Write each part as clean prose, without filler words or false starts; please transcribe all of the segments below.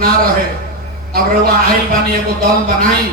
ना रहे। अब रउआ आई बानी एगो दल बनाई,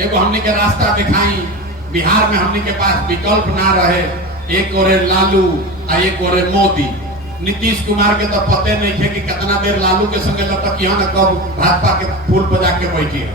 एगो हमनी के रास्ता दिखाई। बिहार में हमनी के पास विकल्प ना रहे, एक ओरे लालू आ एक ओरे मोदी। नीतीश कुमार के तो पते नहीं थे कि कितना देर लालू के संगे लटकी न कब भाजपा के फूल बजा के बैठी है।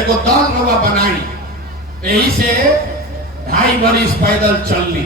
एगो दल रउआ बनाई, यही से 2.5 बरिस पैदल चलनी,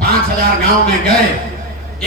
5000 गांव में गए,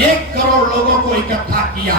1 करोड़ लोगों को इकट्ठा किया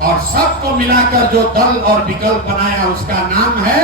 और सबको मिलाकर जो दल और विकल्प बनाया उसका नाम है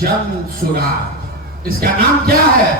जन सुराज। इसका नाम क्या है?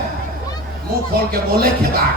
मुंह खोल के बोले खिदार,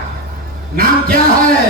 नाम क्या है?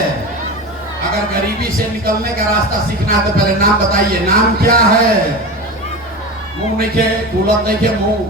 अगर गरीबी से निकलने का रास्ता सीखना है तो पहले नाम बताइए, नाम क्या है? मुंह नहीं खे फूलत नहीं खे मुंह,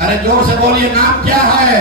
अरे जोर से बोलिए, नाम क्या है?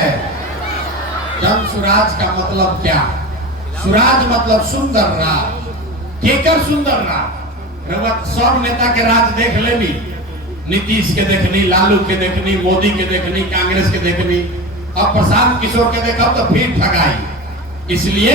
जन सुराज का मतलब क्या? सुराज मतलब सुंदर राज। केकर सुंदर राज? सब नेता के राज देख लेनी, नीतीश के देखनी, लालू के देखनी, मोदी के देखनी, कांग्रेस के देखनी। अब प्रशांत किशोर के देखा तो फिर ठगाई। इसलिए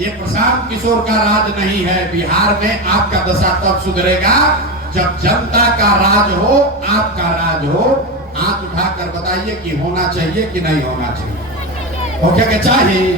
ये प्रशांत किशोर का राज नहीं है। बिहार में आपका दशा तब सुधरेगा जब जनता का राज हो, आपका राज हो। हाथ उठाकर बताइए कि होना चाहिए कि नहीं होना चाहिए? हो क्या चाहिए?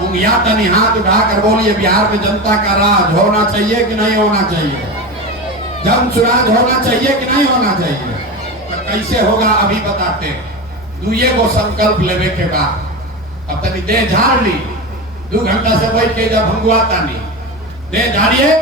उंगलियां तनी हाथ उठाकर बोलिए, बिहार में जनता का राज होना चाहिए कि नहीं होना चाहिए? जन सुराज होना चाहिए कि नहीं होना चाहिए? तो कैसे होगा अभी बताते हैं। दुए गो संकल्प लेवे के बाद अब तनी दे झाड़ ली, 2 घंटा से बैठ के जब भंगुआता नहीं, दे झाड़िए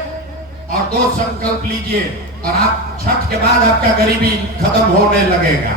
और 2 संकल्प लीजिए और आप छठ के बाद आपका गरीबी खत्म होने लगेगा।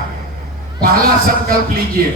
पहला संकल्प लीजिए,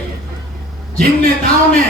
जिन नेताओं ने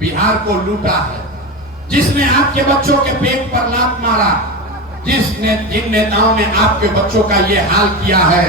बिहार को लूटा है, जिसने आपके बच्चों के पेट पर लात मारा, जिन नेताओं ने आपके बच्चों का ये हाल किया है,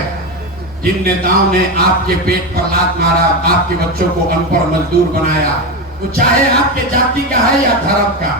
जिन नेताओं ने आपके पेट पर लात मारा, आपके बच्चों को अनपढ़ मजदूर बनाया, वो चाहे आपके जाति का है या धर्म का,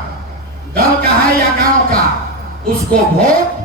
दल का है या गांव का, उसको वोट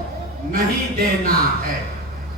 नहीं देना है।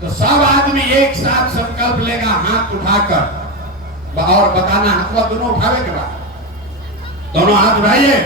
तो सब आदमी एक साथ संकल्प लेगा हाथ उठाकर और बताना, हाथ दोनों उठावे के बाद दोनों हाथ उठाइए,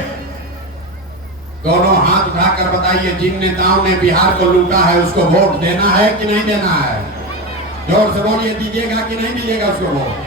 दोनों हाथ उठाकर बताइए, जिन नेताओं ने बिहार को लूटा है उसको वोट देना है कि नहीं देना है? जोर से बोलिए, दीजिएगा कि नहीं दीजिएगा उसको वोट?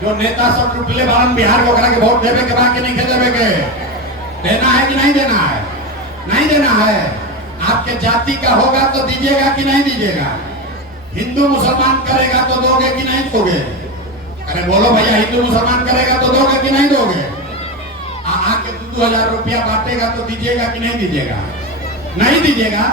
जो नेता सब लुटले बारन बिहार को करा के वोट देवे के बाद कि नहीं देवे के? देना है कि नहीं देना है? नहीं देना है। आपके जाति का होगा तो दीजिएगा कि नहीं दीजिएगा? हिंदू मुसलमान करेगा तो दोगे कि नहीं दोगे? अरे बोलो भैया, हिंदू मुसलमान करेगा तो दोगे कि नहीं दोगे? आके 2,000 रुपया बांटेगा तो दीजिएगा कि नहीं दीजिएगा? नहीं दीजिएगा।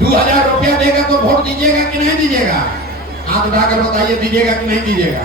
2,000 रुपया देगा तो वोट दीजिएगा कि नहीं दीजिएगा? हाथ उठाकर बताइए, दीजिएगा कि नहीं दीजिएगा?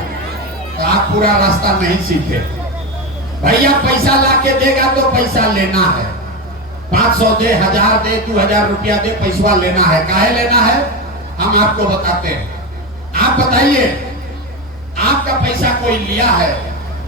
तो आप पूरा रास्ता नहीं सीखे। भैया पैसा लाके देगा तो पैसा लेना है, 500 दे, 1000 दे, 2000 रुपया दे, पैसा लेना है। काहे लेना है हम आपको बताते हैं। आप बताइए, आपका पैसा कोई लिया है,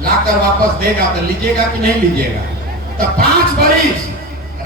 लाकर वापस देगा तो लीजिएगा कि नहीं लीजिएगा? तो 5 बरिस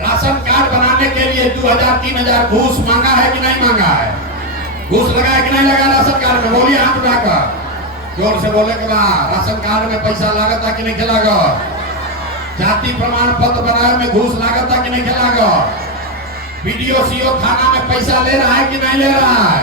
राशन कार्ड बनाने के लिए 2000-3000 घूस मांगा है कि नहीं मांगा है? घूस लगा है कि नहीं लगा राशन कार्ड में? बोलिए हाथ उठाकर, जोर से बोले के बाद। राशन कार्ड में पैसा लागता कि नहीं खेलागा? जाति प्रमाण पत्र बनाने में घूस लागता कि नहीं खेलागा? वीडियो सीओ थाना में पैसा ले रहा है कि नहीं ले रहा है?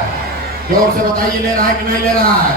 जोर से बताइए, ले रहा है कि नहीं ले रहा है?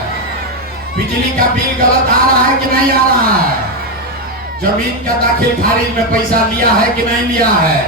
बिजली का बिल गलत आ रहा है कि नहीं आ रहा है? जमीन का दाखिल खारिज में पैसा लिया है कि नहीं लिया है?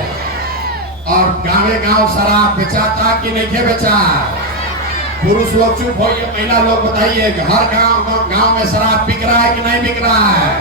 और गाँवे गांव शराब बेचाता कि नहीं बेचा? पुरुष लोग चुप होइए, महिला लोग बताइए, हर गांव में शराब बिक रहा है कि नहीं बिक रहा है?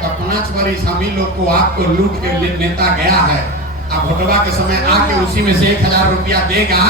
तो 5 बरिस हम ही लोग को आपको लूट के नेता गया है। अब भोटवा के समय आके उसी में से 1000 रुपया देगा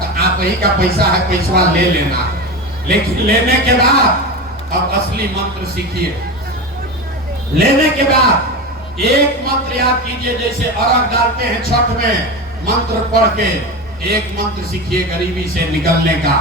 तो आप ही का पैसा है, पैसा ले लेना। लेकिन लेने के बाद अब असली मंत्र सीखिए। लेने के बाद एक मंत्र याद कीजिए, जैसे अर्घ डालते हैं छठ में, मंत्र पढ़ के एक मंत्र सीखिए गरीबी से निकलने का।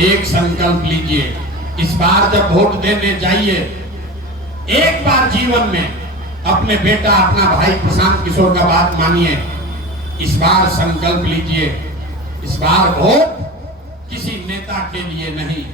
एक संकल्प लीजिए, इस बार जब वोट देने जाइए, एक बार जीवन में अपने बेटा, अपना भाई प्रशांत किशोर का बात मानिए। इस बार संकल्प लीजिए, इस बार वोट किसी नेता के लिए नहीं,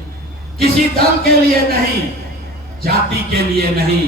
किसी दल के लिए नहीं, जाति के लिए नहीं,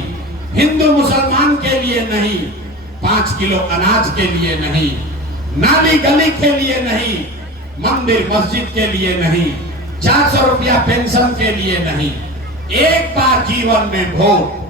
हिंदू मुसलमान के लिए नहीं, 5 किलो अनाज के लिए नहीं, नाली गली के लिए नहीं, मंदिर मस्जिद के लिए नहीं, 400 रुपया पेंशन के लिए नहीं, एक बार जीवन में वोट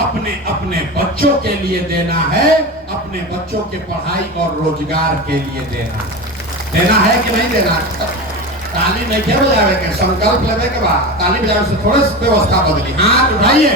अपने अपने बच्चों के लिए देना है, अपने बच्चों के पढ़ाई और रोजगार के लिए देना है कि नहीं देना। ताली नहीं क्या बजावे के, संकल्प लेवे के बाद ताली बजावे से थोड़े व्यवस्था बदली। हाथ उठाइए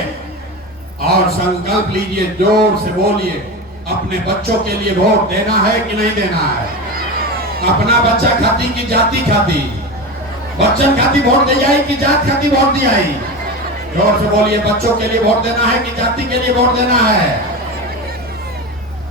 और संकल्प लीजिए, जोर से बोलिए, अपने बच्चों के लिए वोट देना है कि नहीं देना है। अपना बच्चा खाती की जाति खाती, बच्चन खाती वोट दी जाए कि जात खाती वोट दी आई। जोर से बोलिए, बच्चों के लिए वोट देना है कि जाति के लिए वोट देना है।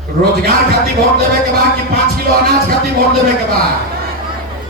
रोजगार खाती वोट देवे के बाद कि 5 किलो अनाज खाती वोट देवे के बाद।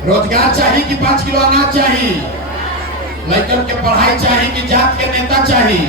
रोजगार चाहिए कि 5 किलो अनाज चाहिए। लड़कन के पढ़ाई चाहिए कि जात के नेता चाहिए।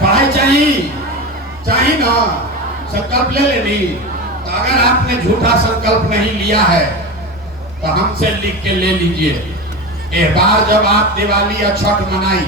पढ़ाई चाहिए ना, संकल्प ले लेनी। तो अगर आपने झूठा संकल्प नहीं लिया है तो हमसे लिख के ले लीजिए। एक बार जब आप दिवाली या छठ मनाई,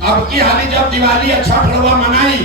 अब की हाली जब दिवाली या छठ रवा मनाई,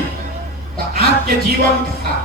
तो आपके जीवन का,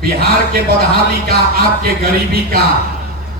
बिहार के बदहाली का, आपके गरीबी का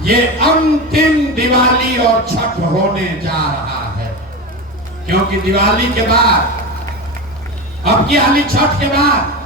ये अंतिम दिवाली और छठ होने जा रहा है। क्योंकि दिवाली के बाद, अब की हाली छठ के बाद,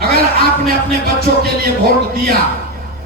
अगर आपने अपने बच्चों के लिए वोट दिया,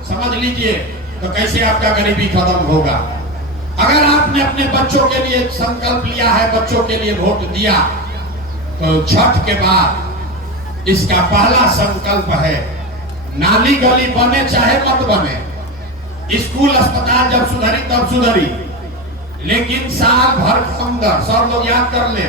समझ लीजिए तो कैसे आपका गरीबी खत्म होगा। अगर आपने अपने बच्चों के लिए संकल्प लिया है, बच्चों के लिए वोट दिया, तो छठ के बाद इसका पहला संकल्प है, नाली गली बने चाहे मत बने, स्कूल अस्पताल जब सुधरी तब सुधरी, लेकिन साल भर के अंदर, सब लोग याद कर ले,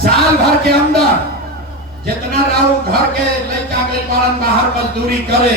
साल भर के अंदर जितना राहु घर के लड़का बारन बाहर मजदूरी करे,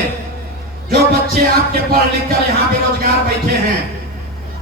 जो बच्चे आपके पढ़ लिख कर यहाँ बेरोजगार बैठे हैं,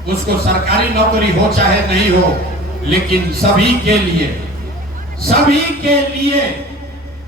उसको सरकारी नौकरी हो चाहे नहीं हो, लेकिन सभी के लिए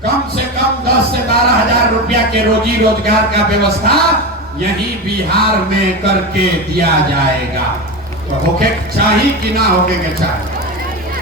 कम से कम 10 से 12 हजार रुपया के रोजी रोजगार का व्यवस्था यही बिहार में करके दिया जाएगा। तो होके चाहिए कि ना होके के चाहिए,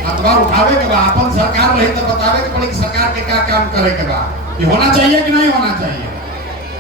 अखबार उठावे के बाद अपन सरकार रही तो बतावे के पड़ी कि सरकार के क्या काम करे के बाद, ये होना चाहिए कि नहीं होना चाहिए।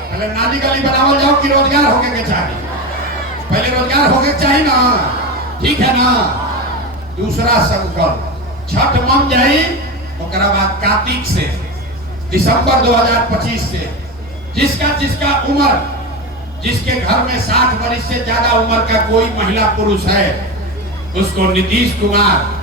पहले नाली गली बनावल जाओ कि रोजगार होके के चाहिए, पहले रोजगार होके चाहिए ना, ठीक है ना। दूसरा संकल्प, छठ मन जाई, ओकरा बाद कार्तिक से दिसंबर 2025 से जिसका उम्र, जिसके घर में 60 वर्ष से ज्यादा उम्र का कोई महिला पुरुष है, उसको नीतीश कुमार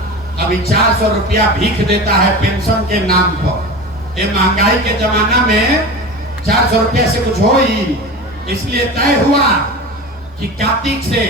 अभी 400 रुपया भीख देता है पेंशन के नाम पर। ये महंगाई के जमाना में 400 रुपया से कुछ हो ही, इसलिए तय हुआ कि कार्तिक से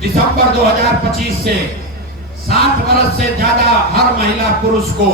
दिसंबर 2025 से 60 वर्ष से ज्यादा हर महिला पुरुष को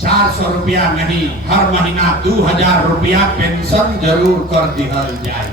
400 रुपया नहीं, हर महीना 2000 रुपया पेंशन जरूर कर दिया जाए।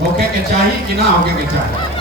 होके के चाहिए कि ना होके के चाहिए।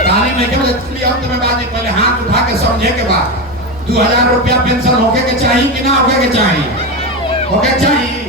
ताली नहीं के अंत में बात, पहले हाथ उठा के समझे के बाद 2000 रुपया पेंशन होके के चाहिए कि ना होके के चाहिए। होके चाहिए,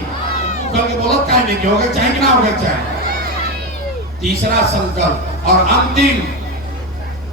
कल के बोलत काहे नहीं कि होके चाहिए कि ना होके चाहिए। तीसरा संकल्प और अंतिम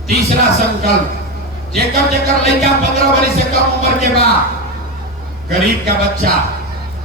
तीसरा संकल्प, जेकर लड़का 15 वर्ष से कम उम्र के बाद, गरीब का बच्चा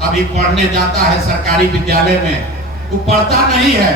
अभी पढ़ने जाता है सरकारी विद्यालय में, वो पढ़ता नहीं है,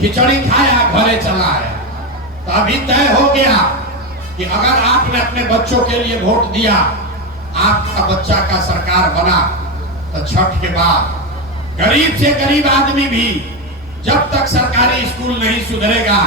खिचड़ी खाया घरे चला है, तो अभी तय हो गया कि अगर आपने अपने बच्चों के लिए वोट दिया, आपका बच्चा का सरकार बना, तो छठ के बाद गरीब से गरीब आदमी भी जब तक सरकारी स्कूल नहीं सुधरेगा,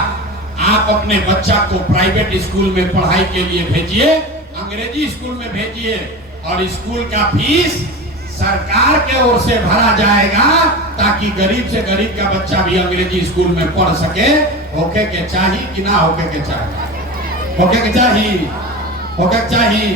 आप अपने बच्चा को प्राइवेट स्कूल में पढ़ाई के लिए भेजिए, अंग्रेजी स्कूल में भेजिए, और स्कूल का फीस सरकार के ओर से भरा जाएगा, ताकि गरीब से गरीब का बच्चा भी अंग्रेजी स्कूल में पढ़ सके। होके के चाहिए कि ना होके के चाहिए। होके के चाहिए, होके के चाहिए।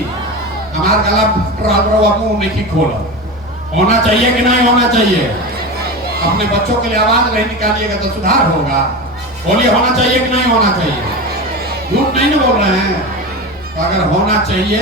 हमार गला मुंह नहीं खोला, होना चाहिए कि नहीं होना चाहिए। अपने बच्चों के लिए आवाज नहीं निकालिएगा तो सुधार होगा। बोलिए, होना चाहिए कि नहीं होना चाहिए। झूठ नहीं ना बोल रहे हैं। तो अगर होना चाहिए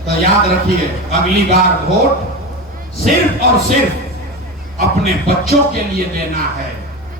तो याद रखिए, अगली बार वोट सिर्फ और सिर्फ अपने बच्चों के लिए देना है।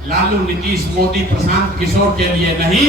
लालू, नीतीश, मोदी, प्रशांत किशोर के लिए नहीं,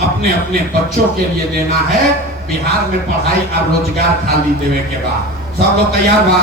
अपने अपने बच्चों के लिए देना है। बिहार में पढ़ाई और रोजगार खाली देवे के बाद सब लोग तैयार बा।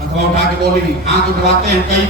अथवा उठा के बोली, हाथ उठवाते हैं कई बार।